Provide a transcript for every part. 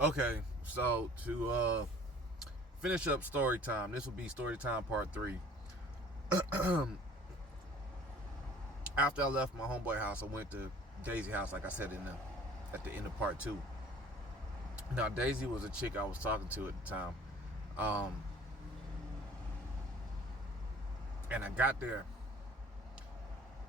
Okay, so to finish up story time, this will be story time part 3. After I left my homeboy house, I went to Daisy house, like I said at the end of part 2. Now, Daisy was a chick I was talking to at the time. And I got there,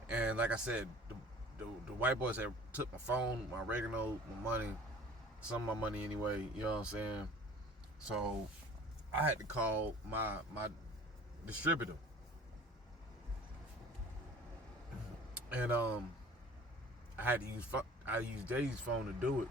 and like I said, the white boys had took my phone, my oregano, my money, some of my money anyway, you know what I'm saying? So I had to call my distributor. And I used Daisy's phone to do it,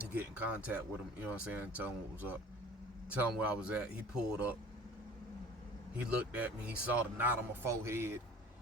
to get in contact with him, you know what I'm saying, tell him what was up, tell him where I was at. He pulled up, he looked at me, he saw the knot on my forehead,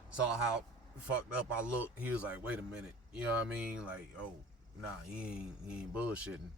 saw how fucked up I looked. He was like, wait a minute, you know what I mean? Like, oh, nah, he ain't bullshitting.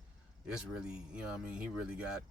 This really, you know what I mean, he really got,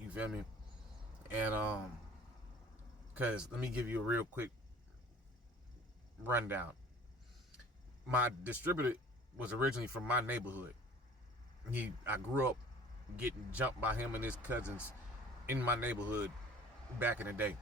you feel me? And cause let me give you a real quick rundown. My distributor was originally from my neighborhood. I grew up getting jumped by him and his cousins in my neighborhood back in the day.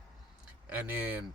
And then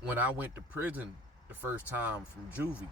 when I went to prison the first time from juvie,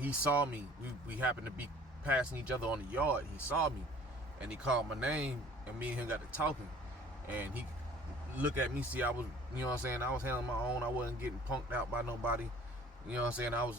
he saw me. We happened to be passing each other on the yard. He saw me and he called my name, and me and him got to talking. And he looked at me, see I was, you know what I'm saying, I was handling my own. I wasn't getting punked out by nobody. You know what I'm saying? I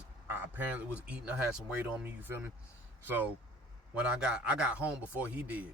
apparently was eating. I had some weight on me, you feel me? So when I got home before he did.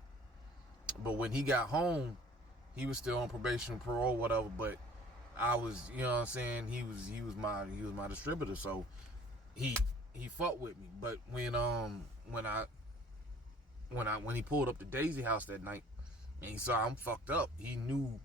But when he got home, he was still on probation, parole, whatever, but I was, you know what I'm saying, he was my distributor, so he fucked with me. But when he pulled up to Daisy house that night and he saw I'm fucked up, he knew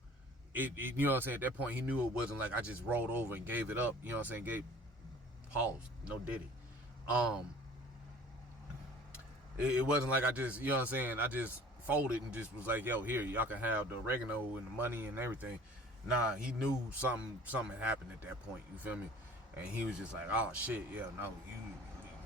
it, you know what I'm saying, at that point he knew it wasn't like I just rolled over and gave it up, you know what I'm saying, pause, no diddy. It wasn't like I just, you know what I'm saying, I just folded and just was like, yo, here, y'all can have the oregano and the money and everything. Nah, he knew something had happened at that point, you feel me? And he was just like, oh shit, yeah, no, you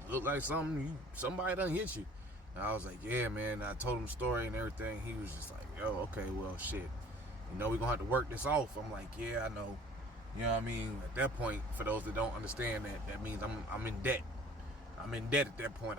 look like somebody done hit you. And I was like, yeah, man. I told him the story and everything. He was just like, yo, okay, well, shit, we're gonna have to work this off. I'm like, yeah, I know. You know what I mean? At that point, for those that don't understand that means I'm in debt. I'm in debt at that point.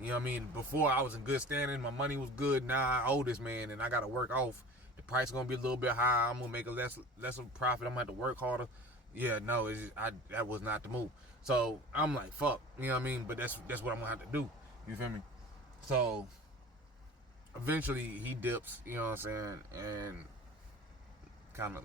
You know what I mean? Before I was in good standing, my money was good. Now I owe this man, and I got to work off. The price is gonna be a little bit high. I'm gonna make a less of a profit. I'm gonna have to work harder. Yeah, no, that was not the move. So I'm like, fuck. You know what I mean? But that's what I'm gonna have to do. You feel me? So eventually he dips. You know what I'm saying? And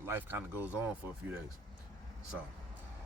life goes on for a few days. So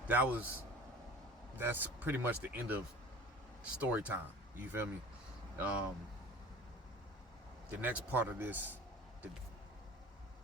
that's pretty much the end of story time. You feel me? The next part of this,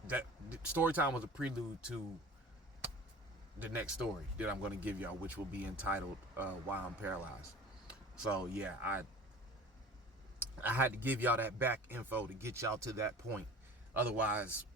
that story time was a prelude to the next story that I'm going to give y'all, which will be entitled "Why I'm Paralyzed." So yeah, I had to give y'all that back info to get y'all to that point. Otherwise,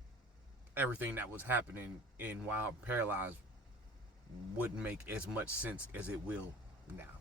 everything that was happening in Why I'm Paralyzed wouldn't make as much sense as it will now.